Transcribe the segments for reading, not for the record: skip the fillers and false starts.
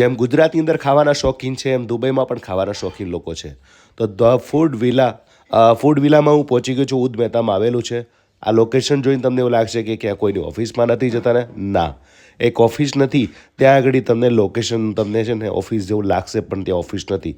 જેમ ગુજરાતની અંદર ખાવાના શોખીન છે એમ દુબઈમાં પણ ખાવાના શોખીન લોકો છે. તો ધ ફૂડ વિલામાં હું પહોંચી ગયો છું. ઉદ મહેતામાં આવેલું છે. આ લોકેશન જોઈને તમને એવું લાગશે કે ક્યાં કોઈની ઓફિસમાં નથી જતા ને? ના, એક ઓફિસ નથી. ત્યાં આગળ તમને લોકેશન તમને છે ને ઓફિસ જેવું લાગશે, પણ ત્યાં ઓફિસ નથી.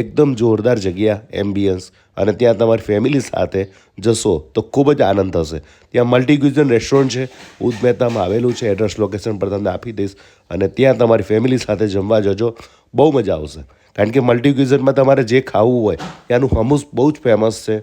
એકદમ જોરદાર જગ્યા, એમ્બિયન્સ, અને ત્યાં તમારી ફેમિલી સાથે જશો તો ખૂબ જ આનંદ થશે. ત્યાં મલ્ટી ક્યુઝન રેસ્ટોરન્ટ છે, ઉદ મહેતામાં આવેલું છે. એડ્રેસ લોકેશન પર તમને આપી દઈશ, અને ત્યાં તમારી ફેમિલી સાથે જમવા જજો. બહુ મજા આવશે. કારણ કે મલ્ટી ક્યુઝનમાં તમારે જે ખાવું હોય ત્યાંનું હમૂસ બહુ જ ફેમસ છે.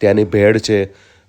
ત્યાંની ભેળ છે.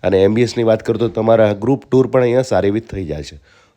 અને એમ્બિયન્સની વાત કરું તો તમારા ગ્રુપ ટૂર પણ અહીંયા સારી એવી થઈ જાય છે.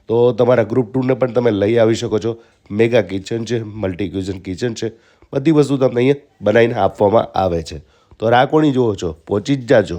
તો તમારા ગ્રુપ ટૂરને પણ તમે લઈ આવી શકો છો. મેગા કિચન છે, મલ્ટી ક્યુઝન કિચન છે. બધી વસ્તુ તમને અહીંયા બનાવીને આપવામાં આવે છે. તો રાહ કોની જુઓ છો? પહોંચી જ જાજો.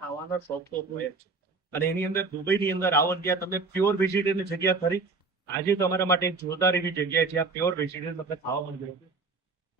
ખાવાનો શોખ તો હોય જ છે. અને એની અંદર દુબઈની અંદર આવો ને ત્યાં તમે પ્યોર વેજીટેરિયન જગ્યા ખરી. આજે તમારા માટે એક જોરદાર એવી જગ્યા છે, આ પ્યોર વેજીટેરિયન તમને ખાવા મળી જશે.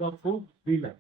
તો ખૂબ વિલા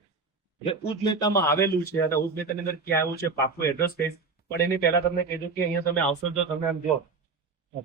એટલે ઉદ મહેતામાં આવેલું છે. અને ઉદ મહેતાની અંદર ક્યાં આવ્યું છે પાકું એડ્રેસ કહીશ, પણ એની પહેલા તમને કહી દઉં કે અહીંયા તમે આવશો તો તમને આમ જો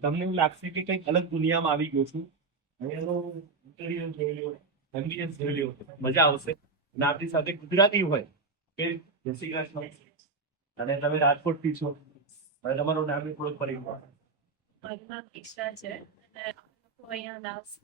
તમને એવું લાગશે કે કંઈક અલગ દુનિયામાં આવી ગયો છું. અહીંયાનું ઇન્ટિરિયર જોઈ લો, એમ્બિયન્સ જોઈ લો, મજા આવશે. અને આપણી સાથે ગુજરાતી હોય કે જય શ્રી કૃષ્ણ, અને તમે રાજકોટથી છો, અને તમારું નામ બી થોડુંક પરિચય. મારું નામ દીક્ષા છે અને હું અહીંયા લાસ્ટ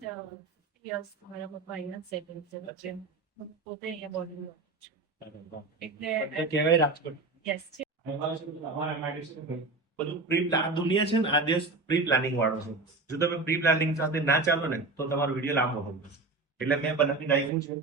યર્સ મારા પપ્પા અહીંયા સેટલ છે. પછી હું પોતે અહીંયા બોલીવુડ છું એટલે કહેવાય રાજકોટ યસ છે. બધું પ્રી પ્લાન દુનિયા છે ને, આ દેશ પ્રી પ્લાનિંગ વાળો છે. જો તમે પ્રી પ્લાનિંગ સાથે ના ચાલો ને તો તમારો વિડીયો લાંબો હોય. એટલે મેં બનાવી નાખ્યું છે.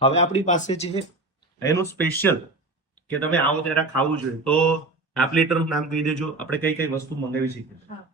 હવે આપણી પાસે છે એનું સ્પેશિયલ કે તમે આવો ત્યારે ખાવું જોઈએ. તો આ પ્લેટરનું નામ કહી દેજો, આપણે કઈ કઈ વસ્તુ મંગાવી શકીએ. હા,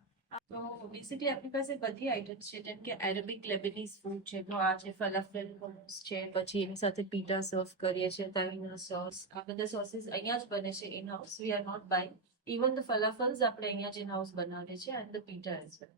તો બેસિકલી આપણી પાસે બધી આઈટમ્સ છે, જેમ કે એરેબિક લેબનીઝ ફૂડ છે, તો આ છે ફલાફેલ મોમોસ છે, પછી એની સાથે પીઝા સર્વ કરીએ છીએ, તાહીના સોસ, આ બધા સોસીસ અહીંયા જ બને છે in house. We are not buy. Even the falafels આપણે અહીંયા જ ઇન હાઉસ બનાવીએ છીએ, and the pizza as well.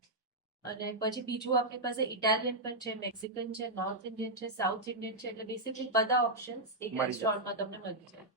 અને પછી બીજું આપણી પાસે ઇટાલિયન પણ છે, મેક્સિકન છે, નોર્થ ઇન્ડિયન છે, સાઉથ ઇન્ડિયન છે. એટલે બેસિકલી બધા ઓપ્શન્સ એક રેસ્ટોરન્ટમાં તમને મળી જાય.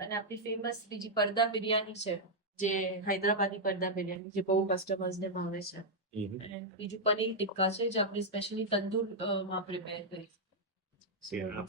અને આપણી ફેમસ બીજી પડદા બિરયાની છે, જે હૈદરાબાદી પડદા બિરયાની, જે બહુ કસ્ટમર્સને ભાવે છે. અને બીજું પનીર ટિક્કા છે, જે આપણે સ્પેશિયલી તંદૂરમાં પ્રિપેર કરી.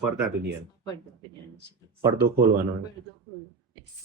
પડદા બિરયાની, પડદા બિરયાની છે. પડદો ખોલવાનો. પડદો ખોલો. Yes.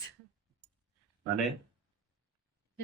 અને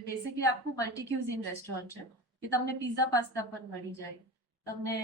બેસિકલી આખું મલ્ટી ક્યુઝિન રેસ્ટોરન્ટ છે કે તમને પિઝા પાસ્તા પણ મળી જાય, તમને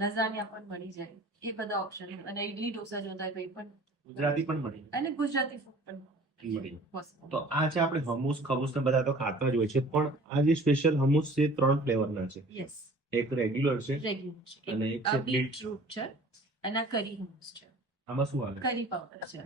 લઝાનિયા પણ મળી જાય, એ બધા ઓપ્શન. અને ઇડલી ઢોસા જોતા હોય પણ ગુજરાતી પણ મળી અને ગુજરાતી ફૂડ પણ મળી. possible. તો આ છે આપણે હમૂસ ખમૂસ ને બધા તો ખાતા જ હોય છે, પણ આ જે સ્પેશિયલ હમૂસ છે 3 ફ્લેવરના છે. યસ, એક રેગ્યુલર છે રેગ્યુલર છે, અને એક આ છે બીટરૂટ છે, અને આ કરી હમ્સ છે. આમાં શું આવે? કરી પાવડર છે.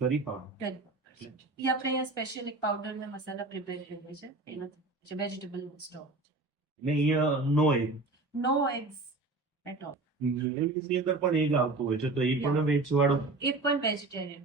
કરી પાવડર. કરી પાવડર છે. એ આપણે અહીંયા સ્પેશિયલ એક પાવડર ને મસાલા પ્રિપેર કરીએ છીએ. એનો છે વેજીટેબલ સ્ટોક. ને અહીંયા no egg. No eggs at all. એની અંદર પણ એગ આવતું હોય છે, તો એ પણ વેજ વાળો, એ પણ વેજીટેરિયન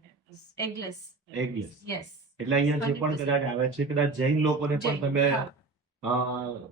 એગલેસ. એગલેસ. યસ. એટલે અહીંયા જે પણ કદાચ આવે છે, કદાચ જૈન લોકોને પણ તમે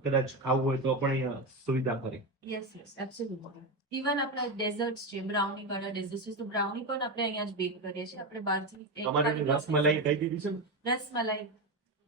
કદાચ ખાવું હોય તો પણ અહીંયા સુવિધા કરી. Yes yes absolutely. ઇવન આપણા ડેઝર્ટ્સ છે, બ્રાઉની વાળા ડેઝર્ટ્સ છે, તો બ્રાઉની પણ આપણે અહીંયા જ બેક કરીએ છીએ. આપણે બહારથી તમારે રસમલાઈ કહી દીધી છે ને? રસમલાઈ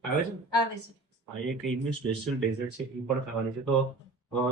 આવે છે? આવે છે. આ એક એમની સ્પેશિયલ ડેઝર્ટ છે, એ પણ ખાવાની છે. તો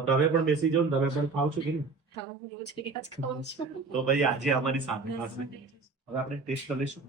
તમે પણ બેસી જાઓ ને, તમે પણ ખાવ છો કે નહીં? ખાવાનું એવું છે કે આજ ખાવું છું. તો ભાઈ આજે અમારી સાથે પાસે હવે આપણે ટેસ્ટ કરી લઈશું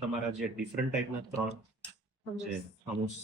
તમારા જે ડિફરન્ટ ટાઈપના 3 છે હમૂસ.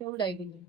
કેવું લાગ્યું?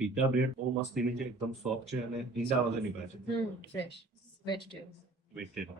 પિઝા બ્રેડ બહુ મસ્ત એની છે, એકદમ સોફ્ટ છે અને ઈંડા વગરની ભાજી. Fresh vegetable. વેજીટેબલ.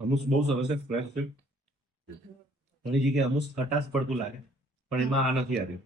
હમૂસ બહુ સરસ છે, ફ્રેશ છે. ઘણી જગ્યાએ હમૂસ ખટાશ પડતું લાગે, પણ એમાં આ નથી આવ્યું.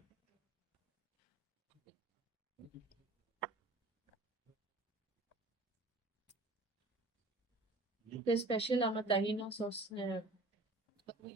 તે સ્પેશિયલ આમાં તાહીનો સોસ ને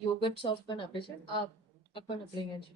યોગર્ટ સોસ પણ આપે છે. આ પણ આપણે અહીંયા છે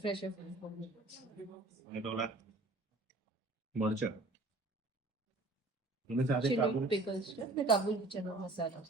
ફ્રેશ અને ડોલા મરચા અને સાથે ચીલી કાબુલી પિકલ્સ છે ને કાબુલી ચના મસાલા.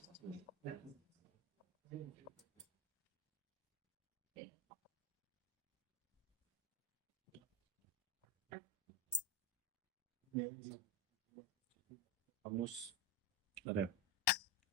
અરે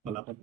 ફલાફલ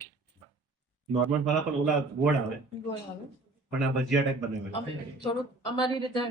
નોર્મલ ફલાફલ ઓલા ગોળ આવે ગોળ આવે પણ આ ભજીયા ટાઈપ બનાવેલા અમે થોડુંક અમારી રીતે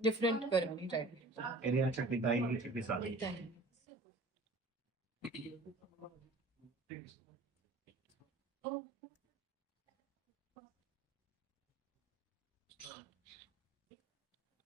ડિફરન્ટ કરવાની ટ્રાય એની આ ચટણી દાઈની ચટણી સાથે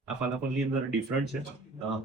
આ ફલાફલ ની અંદર ડિફરન્ટ છે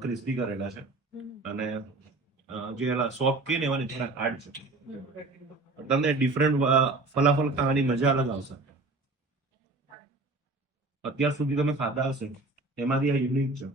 ક્રિસ્પી કરેલા છે અને જે સોફ્ટ કે ને એવાની થોડા હાર્ડ છે તમને ડિફરન્ટ ફલાફલ ખાવાની મજા અલગ આવશે અત્યાર સુધી તમે ખાધા હશે એમાંથી આ યુનિક છે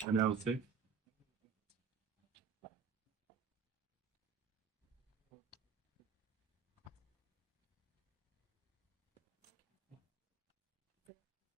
અને આવશે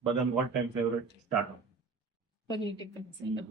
બદામ what time favourite start paneer tikka masala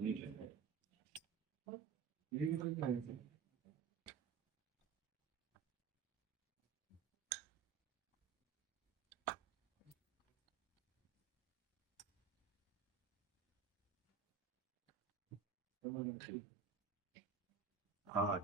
હા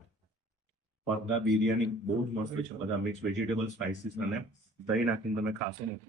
પગા બિરયાની બહુ જ મસ્ત છે બધા મિક્સ વેજીટેબલ સ્પાઇસીસ અને દહીં નાખીને તમે ખાશો ને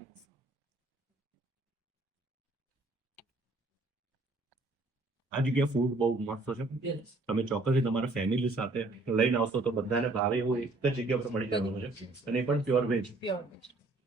આ જગ્યા ફૂડ બહુ મસ્ત છે તમે ચોક્કસથી તમારા ફેમિલી સાથે લઈને આવશો તો બધાને ભાવે એવું એક જ જગ્યા પર મળી જવાનું છે અને એ પણ પ્યોર વેજ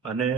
અને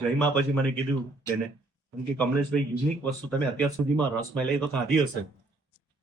જઈમાં પછી મને કીધું તેને કેમ કે કમલેશભાઈ યુનિક વસ્તુ તમે અત્યાર સુધીમાં રસમલાઈ તો ખાધી હશે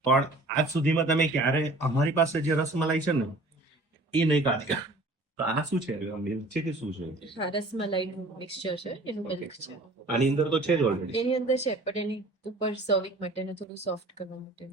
પણ આજ સુધીમાં તમે ક્યારે અમારી પાસે જે રસમલાઈ છે ને એ નહીં ખાધી તો આ શું છે મિલ્ક છે કે શું છે હા રસમલાઈનું મિક્સચર છે એનું મિલ્ક છે આની અંદર તો છે જ ઓલરેડી એની અંદર છે પણ એની ઉપર સર્વિંગ માટે ને થોડું સોફ્ટ કરવા માટે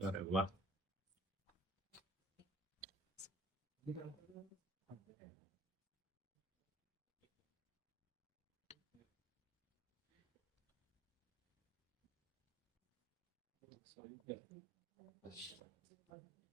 અરે વાહ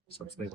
સબસ્ક્રાઇબ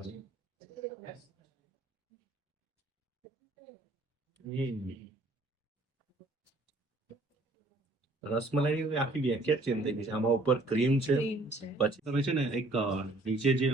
રસમલાઈ આખી વ્યાખ્યા ચેન્જ થઈ ગઈ છે આમાં ઉપર ક્રીમ છે ક્રીમ છે પછી તમે છે ને એક નીચે જે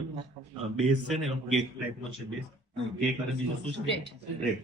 બેઝ છે ને કેક ટાઈપનો છે બેઝ કેક અને બીજું શું છે બ્રેડ બ્રેડ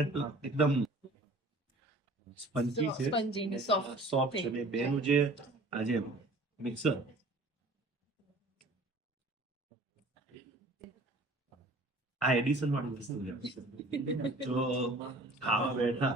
એટલે એકદમ સ્પંજી છે સ્પંજી ને સોફ્ટ સોફ્ટ છે ને બેનું જે આ જે મિક્સર આ એડિશન વાળી વસ્તુ છે તો ખાવા બેઠા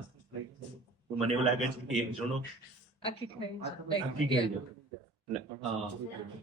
તો મને એવું લાગે છે કે એક જણો આખી ખાઈ આખી ગઈ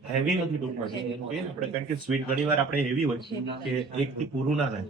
હેવી નથી ટૂંકમાં આપણે કારણ કે સ્વીટ ઘણી વાર આપણે હેવી હોય કે એક થી પૂરું ના થાય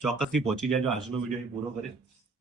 ચોક્કસથી પહોંચી જાય આજનો વિડીયો પૂરો કરે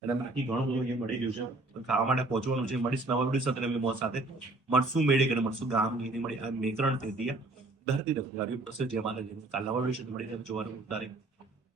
અને બાકી ઘણું બધું અહીંયા મળી ગયું છે ખાવા માટે પહોંચવાનું છે મળીશ નવા વિડીયો સાથે નવી મોજ સાથે મળશું મેળે કે મળશું ગામ ની મળી આ મેકરણ થઈ હતી ધરતી રખડાવી પ્રોસેસ જે મારે કાલ નવા વિડીયો સાથે મળી જોવાનું ઉતારે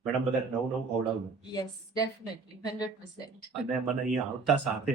મેડમ બધા નવું નવું ખવડાવું યસ ડેફિનેટલી 100% અને મને અહીંયા આવતા સાથે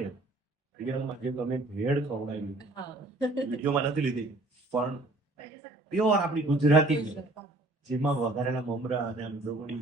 રિયલમાં જે તમે ભેળ ખવડાવી હા વિડીયોમાં નથી લીધી પણ પ્યોર આપણી ગુજરાતી જેમાં વઘારેલા મમરા અને આમ ડુંગળી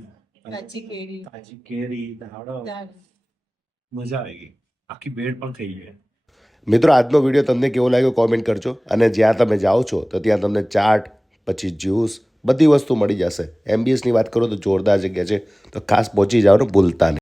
કાચી કેરી કાચી કેરી દાડો દાળ મજા આવી ગઈ આખી ભેળ પણ થઈ ગઈ મિત્રો આજનો વિડીયો તમને કેવો લાગ્યો કોમેન્ટ કરજો અને જ્યાં તમે જાઓ છો તો ત્યાં તમને ચાટ પછી જ્યુસ બધી વસ્તુ મળી જશે એમબીએસની વાત કરો તો જોરદાર જગ્યા છે તો ખાસ પહોંચી જાઓ ને ભૂલતા નહીં